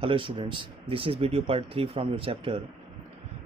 Hello students, this is video part 3 from your chapter,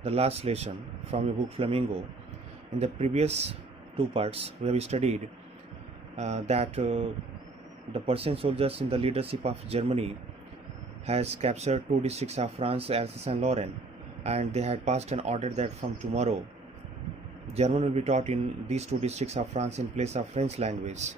the last lesson from your book Flamingo. In the previous two parts we have studied that the Persian soldiers in the leadership of Germany has captured two districts of France, Alsace and Lorraine, and they had passed an order that from tomorrow German will be taught in these two districts of France in place of French language.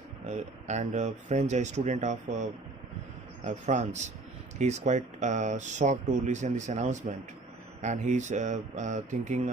And French, a student of France, he is quite shocked to listen this announcement, and he's thinking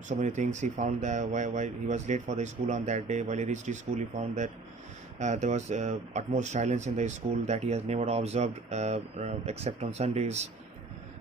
so many things. He found that why he was late for the school on that day. While he reached his school, he found that there was utmost silence in the school that he has never observed except on Sundays.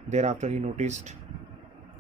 Thereafter, he noticed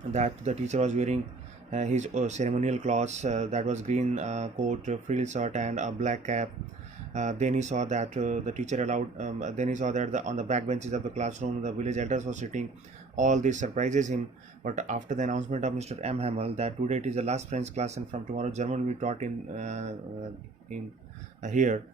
that the teacher was wearing his ceremonial clothes, that was green coat, frill shirt and a black cap. Then he saw that the teacher allowed. Then he saw that on the back benches of the classroom, the village elders were sitting. All this surprises him. But after the announcement of Mr. M. Hamel that today it is the last French class and from tomorrow German will be taught in here,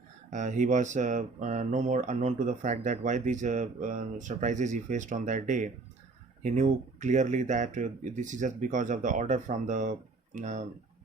he was no more unknown to the fact that why these surprises he faced on that day. He knew clearly that this is just because of the order from the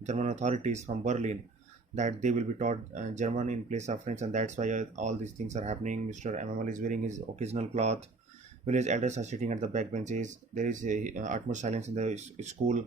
German authorities from Berlin that they will be taught German in place of French, and that's why all these things are happening. Mr. MML is wearing his occasional cloth. Village elders are sitting at the back benches. There is utmost silence in the school.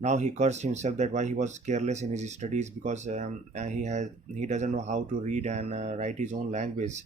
Now he cursed himself that why he was careless in his studies, because he doesn't know how to read and write his own language,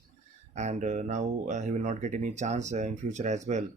and now he will not get any chance in future as well.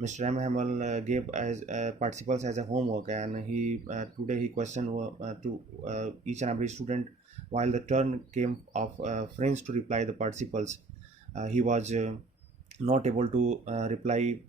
Mr. M. Hamel gave as participles as a homework, and he today he questioned to each and every student. While the turn came of French to reply the participles, he was not able to reply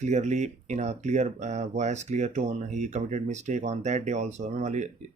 clearly in a clear voice, clear tone. He committed mistake on that day also.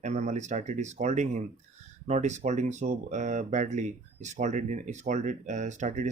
M. Ali started scolding him, not scolding so badly. Started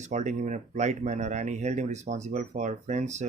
scolding him in a polite manner, and he held him responsible for French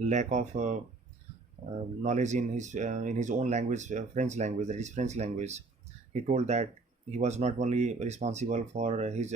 lack of knowledge in his own language, French language, that is French language. He told that he was not only responsible for his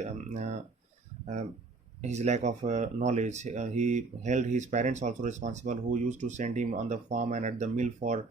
lack of knowledge. He held his parents also responsible, who used to send him on the farm and at the mill for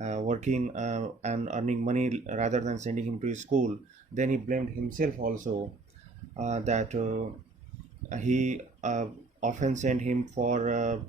working and earning money rather than sending him to his school. Then he blamed himself also, that he often sent him for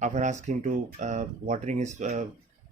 often asked him to watering his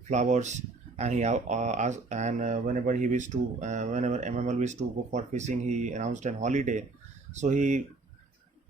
flowers, and he asked, and whenever he wished to whenever MML wished to go for fishing, he announced an holiday. So he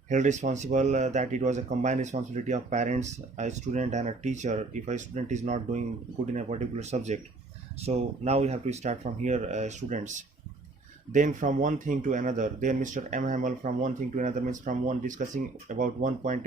held responsible that it was a combined responsibility of parents, a student and a teacher if a student is not doing good in a particular subject. So now we have to start from here, students. Then from one thing to another, then Mr. M. Hamel from one thing to another means from one discussing about one point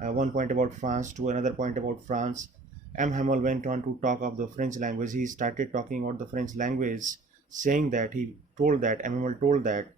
about France to another point about France. M. Hamel went on to talk of the French language. He started talking about the French language, saying that M. Hamel told that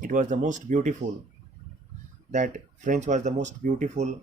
it was the most beautiful, that French was the most beautiful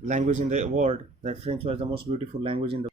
language in the world, that French was the most beautiful language in the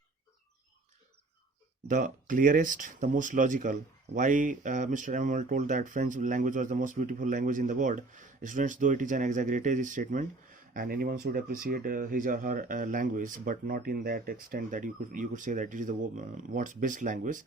clearest, the most logical. Why Mr. Emmanuel told that French language was the most beautiful language in the world? Students, though it is an exaggerated statement, and anyone should appreciate his or her language, but not in that extent that you could say that it is the world's best language.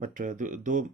But though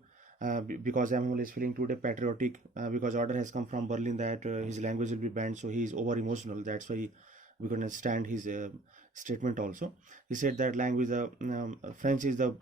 because Emmanuel is feeling today patriotic, because order has come from Berlin that his language will be banned, so he is over emotional. That's why we can understand his statement also. He said that French is the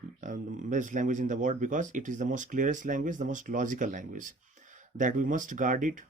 best language in the world because it is the most clearest language, the most logical language, that we must guard it.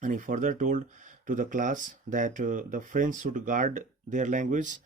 And he further told to the class that the French should guard their language,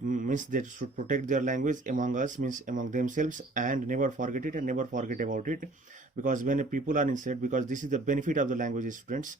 means they should protect their language among us, means among themselves, and never forget it and never forget about it. Because when people are enslaved, because this is the benefit of the language, students,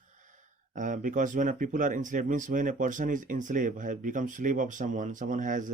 because when people are enslaved means when a person is enslaved, has become slave of someone has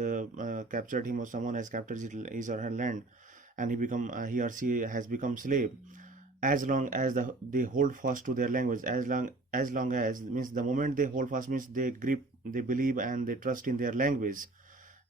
captured him, or someone has captured his or her land, and he or she has become slave. As long as they hold fast to their language, as long as means the moment they hold fast means they believe and they trust in their language,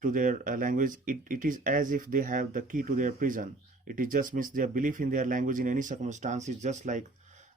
to their language, it is as if they have the key to their prison. It is just means their belief in their language in any circumstance is just like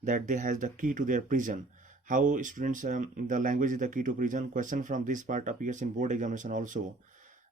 that they has the key to their prison. How students, the language is the key to prison. Question from this part appears in board examination also.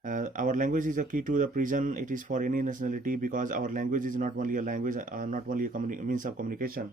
Our language is the key to the prison. It is for any nationality, because our language is not only a language, not only a means of communication.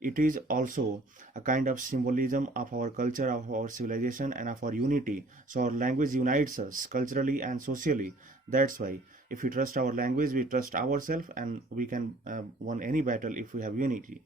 It is also a kind of symbolism of our culture, of our civilization, and of our unity. So our language unites us culturally and socially. That's why if we trust our language, we trust ourselves, and we can win any battle if we have unity.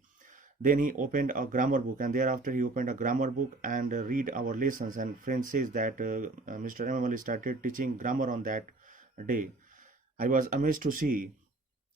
Then he opened a grammar book, and thereafter he opened a grammar book and read our lessons. And friend says that Mr. MML started teaching grammar on that day. I was amazed to see,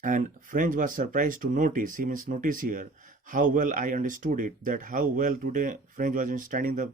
and French was surprised to notice, he means notice here, how well I understood it, that how well today French was understanding the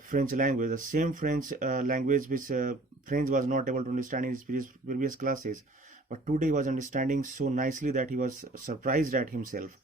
French language, the same French language which French was not able to understand in his previous classes, but today he was understanding so nicely that he was surprised at himself.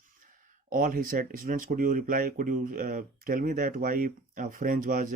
All he said, students, could you reply, could you tell me that why French was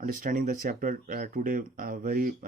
understanding the chapter today very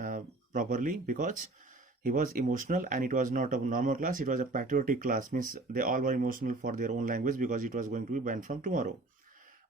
properly? Because he was emotional, and it was not a normal class, it was a patriotic class, means they all were emotional for their own language, because it was going to be banned from tomorrow.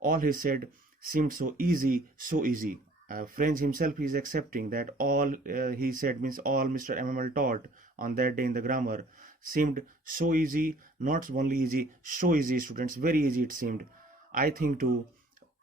All he said seemed so easy, so easy. French himself is accepting that all he said, means all Mr. MML taught on that day in the grammar, seemed so easy. Not only easy, so easy, students, very easy it seemed. I think too,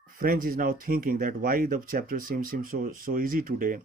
French is now thinking that why the chapter seems so easy today.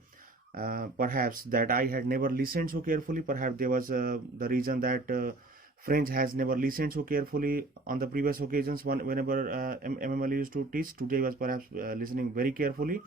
Perhaps that I had never listened so carefully. Perhaps there was the reason that French has never listened so carefully on the previous occasions whenever MML used to teach. Today was perhaps listening very carefully,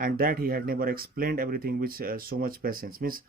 and that he had never explained everything with so much patience. Means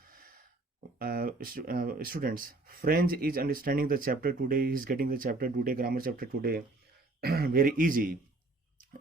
students, French is understanding the chapter today. He's getting the chapter today, grammar chapter today, very easy.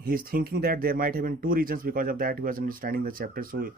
He's thinking that there might have been two reasons because of that he was understanding the chapter so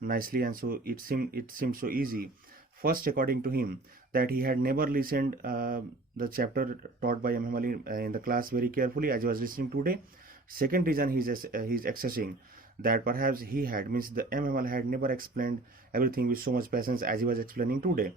nicely, and so it seemed so easy. First, according to him, that he had never listened the chapter taught by MML in the class very carefully as he was listening today. Second reason he's accessing that perhaps he had, means the MML had never explained everything with so much patience as he was explaining today.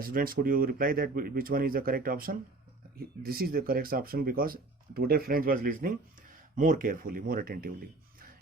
Students, could you reply that which one is the correct option? This is the correct option, because today French was listening more carefully, more attentively.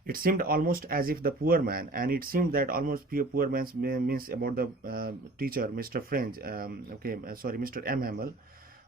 It seemed almost as if the poor man, and it seemed that almost poor man means about the teacher, Mr. French, Mr. M. Hamel,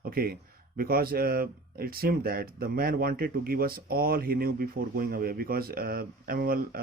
okay, because it seemed that the man wanted to give us all he knew before going away, because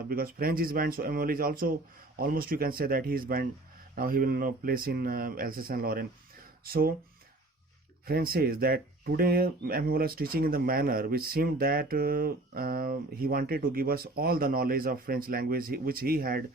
because French is banned, so ML is also almost, you can say that he is banned. Now he will now place in Alsace and Lorraine. So French says that today ML was teaching in the manner which seemed that he wanted to give us all the knowledge of French language which he had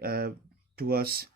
to us,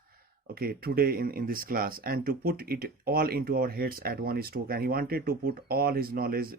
okay, today in this class, and to put it all into our heads at one stroke. And he wanted to put all his knowledge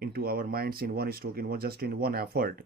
into our minds in one stroke, just in one effort.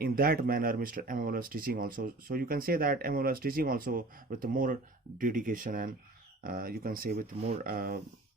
In that manner Mr. ML was teaching also. So you can say that ML was teaching also with more dedication, and you can say with more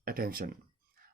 attention.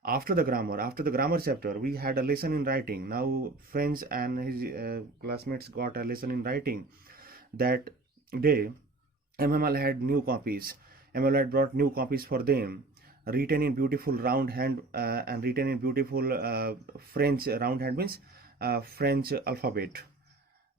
After the grammar chapter, we had a lesson in writing. Now French and his classmates got a lesson in writing. That day MML had new copies. MML had brought new copies for them, written in beautiful round hand, and written in beautiful French. Round hand means French alphabet,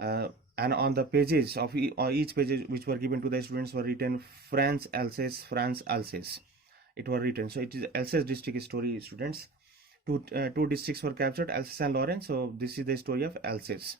and on the pages of each page which were given to the students were written France Alsace, France Alsace. It was written. So it is Alsace district story, students. Two districts were captured, Alsace and Lorraine. So this is the story of Alsace.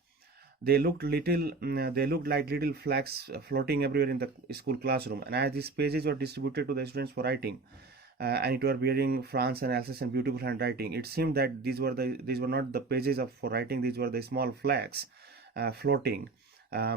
They looked like little flags floating everywhere in the school classroom. And as these pages were distributed to the students for writing, and it were bearing France and Alsace and beautiful handwriting, it seemed that these were not the pages for writing. These were the small flags floating,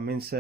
means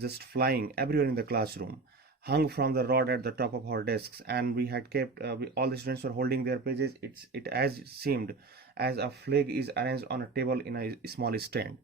just flying everywhere in the classroom, hung from the rod at the top of our desks. And we had kept all the students were holding their pages. It as seemed as a flag is arranged on a table in a small stand.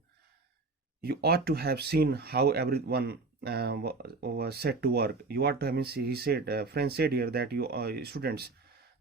You ought to have seen how everyone was set to work. You ought to have, he said, friend said here that you students,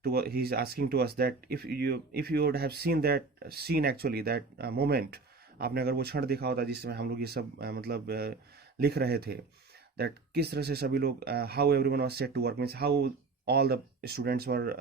he's asking to us that if you would have seen that scene, actually that moment, आपने अगर वो क्षण देखा होता जिसमें हम लोग ये सब मतलब लिख रहे थे, that किस तरह से सभी लोग how everyone was set to work, means how all the students were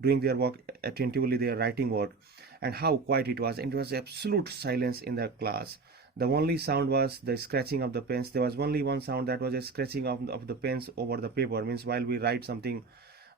doing their work attentively, their writing work, and how quiet it was. And it was absolute silence in the class. The only sound was the scratching of the pens. There was only one sound, that was a scratching of the pens over the paper. Means while we write something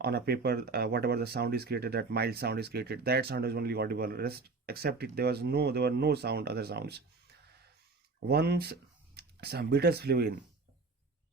on a paper, whatever the sound is created, that mild sound is created, that sound is only audible. Rest except it, there were no sound, other sounds. Once some beetles flew in.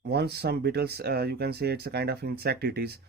Once some beetles, you can say it's a kind of insect it is.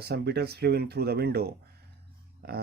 Some beetles flew in through the window,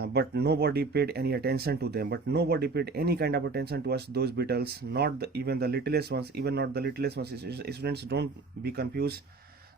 but nobody paid any attention to them. But nobody paid any kind of attention to us, those beetles, not even the littlest ones, even not the littlest ones. Students, don't be confused.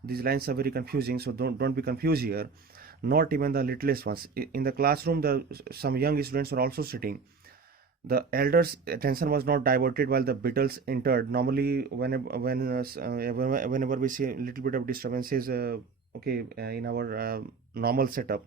These lines are very confusing, so don't be confused here. Not even the littlest ones. In the classroom, some young students were also sitting. The elders' attention was not diverted while the beetles entered. Normally, whenever we see a little bit of disturbances, in our normal setup,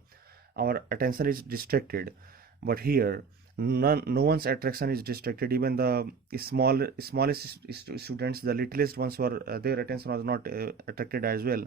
our attention is distracted. But here, no one's attention is distracted. Even the smallest students, the littlest ones, were their attention was not attracted as well.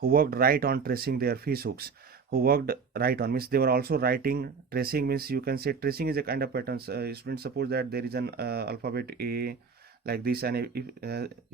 Who worked right on tracing their fish hooks. Who worked right on, means they were also writing. Tracing means, you can say tracing is a kind of pattern. Students, suppose that there is an alphabet A like this, and if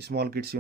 small kids,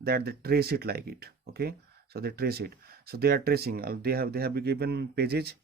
that they trace it like it. Okay, so they trace it. So they are tracing. They have been given pages,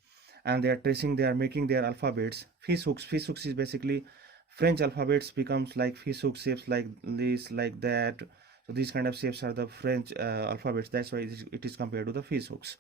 and they are tracing. They are making their alphabets. Fish hooks. Fish hooks is basically French alphabets becomes like fish hook shapes, like this, like that. So these kind of shapes are the French alphabets. That's why it is compared to the fish hooks.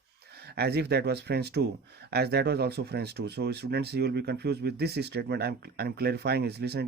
As if that was French too, as that was also French too. So students, you will be confused with this statement. I'm clarifying is, listen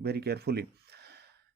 very carefully.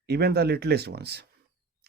Even the littlest ones.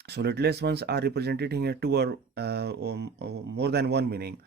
So littlest ones are represented here two or more than one meaning.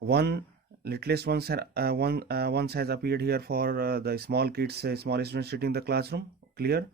One littlest ones once has appeared here for the small kids, small students sitting in the classroom. Clear?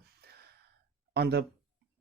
On the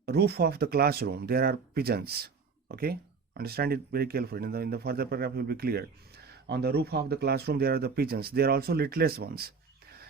roof of the classroom there are pigeons. Okay, understand it very carefully. In the further paragraph will be clear. On the roof of the classroom there are the pigeons. They are also littlest ones,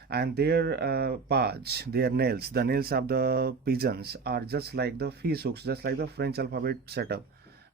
and their pads, their nails, the nails of the pigeons are just like the fish hooks, just like the French alphabet setup.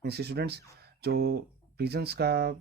Means students, जो pigeons का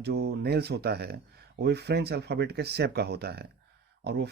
जो nails होता है वो भी French alphabet के shape का होता है. और वो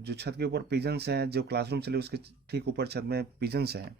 जो छत के ऊपर पिजन्स हैं, जो क्लासरूम चले उसके ठीक ऊपर छत में पिजन्स हैं,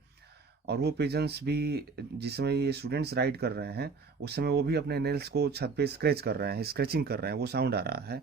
और वो पिजन्स भी जिस समय ये स्टूडेंट्स राइड कर रहे हैं उस समय वो भी अपने नेल्स को छत पे स्क्रैच कर रहे हैं, स्क्रैचिंग कर रहे हैं, वो साउंड आ रहा है.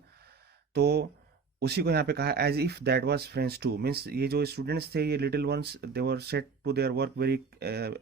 तो उसी को यहाँ पे कहा as if that was French too. Means ये जो स्टूडेंट्स थे, ये little ones, they were set to their work very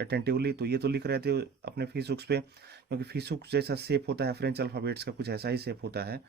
attentively. तो ये तो लिख रहे थे अपने फिश हुक्स पे, क्योंकि फिश हुक्स जैसा शेप होता है फ्रेंच अल्फ़ाबेट्स का, कुछ ऐसा ही शेप होता है,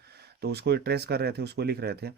तो उसको ट्रेस कर रहे थे, उसको लिख रहे थे.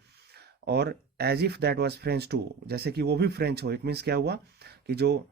और as if that was French too, जैसे कि वो भी फ्रेंच हो. इट मीन्स क्या हुआ कि जो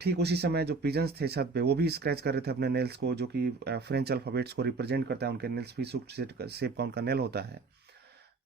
ठीक उसी समय जो पिजन्स थे छत पे वो भी स्क्रैच कर रहे थे अपने नेल्स को, जो कि फ्रेंच अल्फ़ाबेट्स को रिप्रेजेंट करता है. उनके नेल्स फिश हुक शेप का उनका नेल होता है.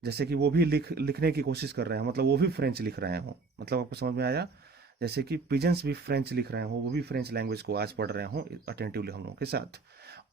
जैसे कि वो भी लिखने की कोशिश कर रहे हैं, मतलब वो भी फ्रेंच लिख रहे हो. मतलब आपको समझ में आया? जैसे कि पिजन्स भी फ्रेंच लिख रहे हो, वो भी फ्रेंच लैंग्वेज को आज पढ़ रहे हो अटेंटिवली हम लोगों के साथ.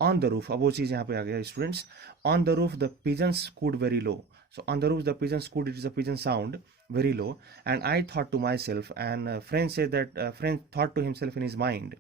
ऑन द रूफ, अब वो चीज़ यहाँ पे आ गया students. On the roof the pigeons cooed very low. So on the roof the pigeons cooed. It is a pigeon sound very low. And I thought to myself, and French said that French thought to himself in his mind,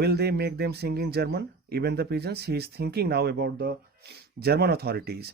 will they make them sing in German, even the pigeons? He is thinking now about the German authorities,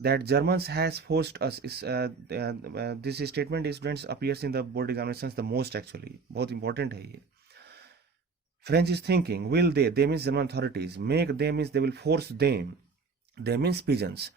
that Germans has forced us. This statement, students, appears in the board examinations the most actually. बहुत important है ये. French is thinking, will they means German authorities, make them means they will force them, they means pigeons,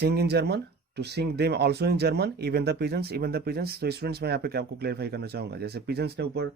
sing in German, to sing them also in German, even the pigeons. तो students मैं यहाँ पे क्या आपको clarify करना चाहूँगा. जैसे pigeons ने ऊपर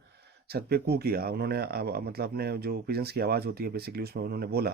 छत पे कू किया, उन्होंने मतलब अपने जो पिजन्स की आवाज़ होती है बेसिकली उसमें उन्होंने बोला,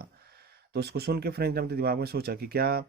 तो उसको सुन के फ्रेंच ने अपने दिमाग में सोचा कि क्या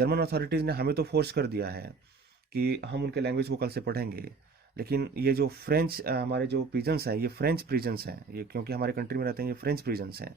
जर्मन अथॉरिटीज़ ने हमें तो फोर्स कर दिया है कि हम उनके लैंग्वेज को कल से पढ़ेंगे, लेकिन ये जो फ्रेंच हमारे जो पिजन्स हैं, ये फ्रेंच पिजन्स हैं, ये क्योंकि हमारे कंट्री में रहते हैं, ये फ्रेंच पिजन्स हैं,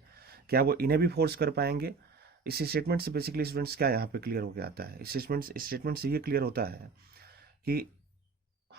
क्या वो इन्हें भी फोर्स कर पाएंगे? इस स्टेटमेंट से बेसिकली स्टूडेंट्स क्या यहाँ पे क्लियर होकर आता है? इस स्टेटमेंट से ये क्लियर होता है कि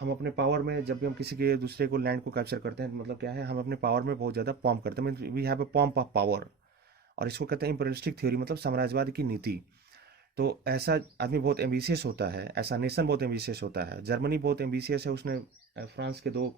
हम अपने पावर में, जब भी हम किसी के दूसरे को लैंड को कैप्चर करते हैं, मतलब क्या है, हम अपने पावर में बहुत ज़्यादा पॉम्प करते हैं. We have a pomp of power, और इसको कहते हैं इंपीरियलिस्टिक थ्योरी, मतलब साम्राज्यवाद की नीति. तो ऐसा आदमी बहुत एम्बिशियस होता है, ऐसा नेशन बहुत एम्बिशियस होता है. जर्मनी बहुत एम्बिशियस है, उसने फ्रांस के 2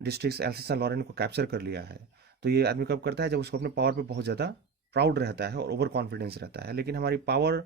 डिस्ट्रिक्ट एल्सेस और लॉरेन को कैप्चर कर लिया है. तो ये आदमी कब करता है? जब उसको अपने पावर पे बहुत ज़्यादा प्राउड रहता है और ओवर कॉन्फिडेंस रहता है। लेकिन हमारी पावर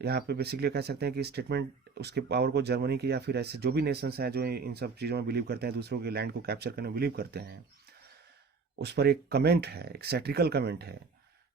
यहाँ पे बेसिकली कह सकते हैं कि स्टेटमेंट उसके पावर को जर्मनी की या फिर ऐसे जो भी नेशंस हैं जो इन सब चीज़ों में बिलीव करते हैं, दूसरों के लैंड को कैप्चर करने में बिलीव करते हैं, उस पर एक कमेंट है, एक सैट्रिकल कमेंट है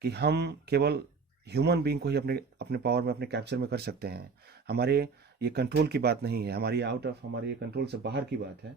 कि हम केवल ह्यूमन बीइंग को ही अपने अपने पावर में, अपने कैप्चर में कर सकते हैं। हमारे ये कंट्रोल की बात नहीं है, हमारी आउट ऑफ, हमारे ये कंट्रोल से बाहर की बात है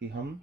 कि हम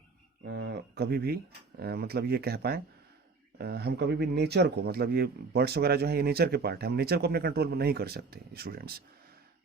कभी भी मतलब ये कह पाएँ, हम कभी भी नेचर को, मतलब ये बर्ड्स वगैरह जो है ये नेचर के पार्ट है, हम नेचर को अपने कंट्रोल में नहीं कर सकते स्टूडेंट्स।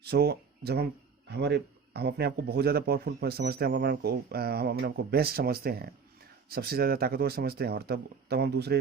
सो जब हम अपने आप को बहुत ज़्यादा पावरफुल समझते हैं, हम अपने आप को बेस्ट समझते हैं, सबसे ज़्यादा ताकतवर समझते हैं, और तब तब हम दूसरे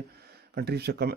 कंट्रीज से कम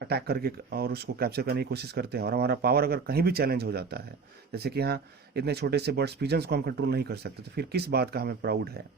अटैक करके और उसको कैप्चर करने की कोशिश करते हैं। और हमारा पावर अगर कहीं भी चैलेंज हो जाता है, जैसे कि यहाँ इतने छोटे से बर्ड्स पिजन्स को हम कंट्रोल नहीं कर सकते, तो फिर किस बात का हमें प्राउड है।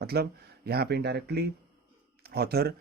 मतलब यहाँ पे इनडायरेक्टली ऑथर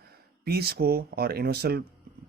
पीस को और यूनिवर्सल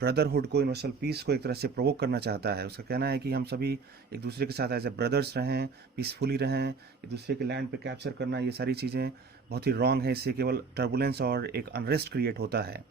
ब्रदरहुड को, यूनिवर्सल पीस को एक तरह से प्रोवोक करना चाहता है। उसका कहना है कि हम सभी एक दूसरे के साथ एज ए ब्रदर्स रहें, पीसफुली रहें, एक दूसरे के लैंड पे कैप्चर करना, ये सारी चीज़ें बहुत ही रॉन्ग है। इससे केवल टर्बुलेंस और एक अनरेस्ट क्रिएट होता है।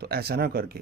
तो ऐसा ना करके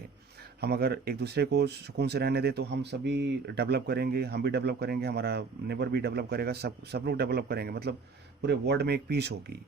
हम अगर एक दूसरे को सुकून से रहने दें तो हम सभी डेवलप करेंगे, हम भी डेवलप करेंगे, हमारा नेबर भी डेवलप करेगा, सब लोग डेवलप करेंगे। मतलब पूरे वर्ल्ड में एक पीस होगी।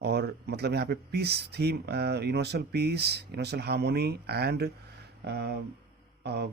और मतलब यहाँ पे peace theme, universal peace, universal harmony and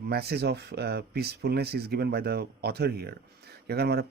message of peacefulness is given by the author here. कि अगर हमारा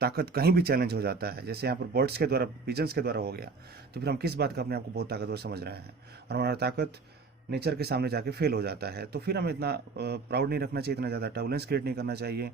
ताकत कहीं भी चैलेंज हो जाता है, जैसे यहाँ पर बर्ड्स के द्वारा, पिजन्स के द्वारा हो गया, तो फिर हम किस बात का अपने आप को बहुत ताकतवर समझ रहे हैं, और हमारा ताकत नेचर के सामने जाके फेल हो जाता है। तो फिर हमें इतना प्राउड नहीं रखना चाहिए, इतना ज़्यादा टर्बुलेंस क्रिएट नहीं करना चाहिए।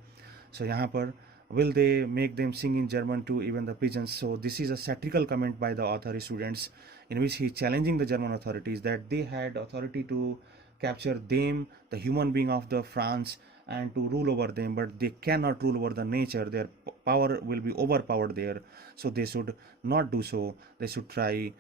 सो यहाँ पर will they make them sing in German too, even the pigeons? So this is a satirical comment by the author, students, in which he is challenging the German authorities that they had authority to capture them, the human being of the France, and to rule over them, but they cannot rule over the nature. Their power will be overpowered there, so they should not do so. They should try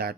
that,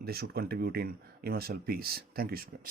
they should contribute in universal peace. Thank you, students.